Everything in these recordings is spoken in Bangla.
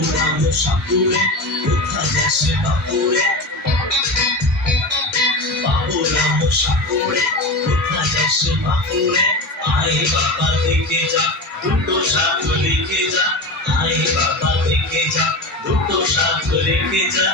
বাবুরাম সাপুরে কোথা যাস বাপুরে বাবুরাম সাপুরে কোথা যাস বাপুরে আয় বাবা দেখে যা দুটো সাপ রেখে যা আয় বাবা দেখে যা দুটো সাপ রেখে যা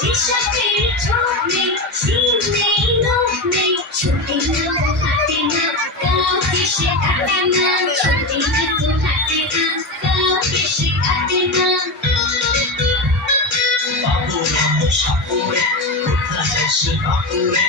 जिसके चोट में सीन में नोक में छोटी ना तो हाथे ना गाँव के सिखाते ना छोटी ना तो हाथे ना गाँव के सिखाते ना বাবুরাম সাপুরে কোথা যাস বাপুরে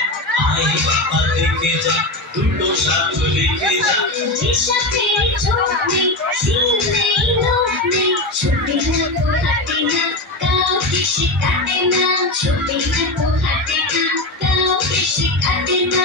আয় বাবা দেখে যা দুটো সাপ রেখে যা जिसके चोट में सीन में नोक में छोटी ना तो हाथे ना गाँव के सिखाते ना छोटी ना तो हाथे ना गाँव के सिखाते ना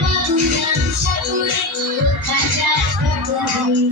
बाबूराम सापुरे कोथा जास बापुरे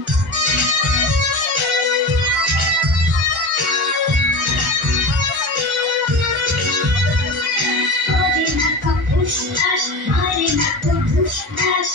ওরে নাকো ফুসফাস মারে নাকো ফুসফাস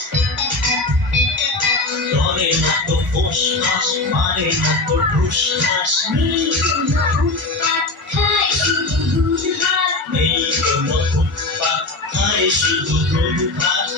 ধরে না তো ফোঁস ফাঁস মারে না তো ঢুস ঢাস নেই কোনো উৎপাত খায় শুধু দুধ ভাত নেই কোনো উৎপাত খায় শুধু দুধ ভাত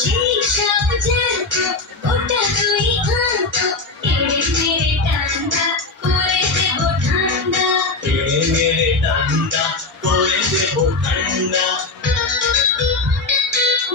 সেই সব জানতো ওটা তুই আনতো এড়ে মেরে ডান্ডা করে দেব ঠান্ডা তেড়ে মেরে ডান্ডা করে দেব ঠান্ডা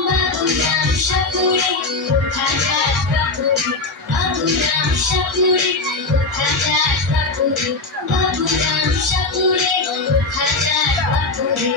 বাবুরাম সাপুরে কোথা যাস বাপুরে বাবুরাম সাপুরে কোথা যাস বাপুরে বাবুরাম সাপুরে কোথা যাস বাপুরে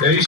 Very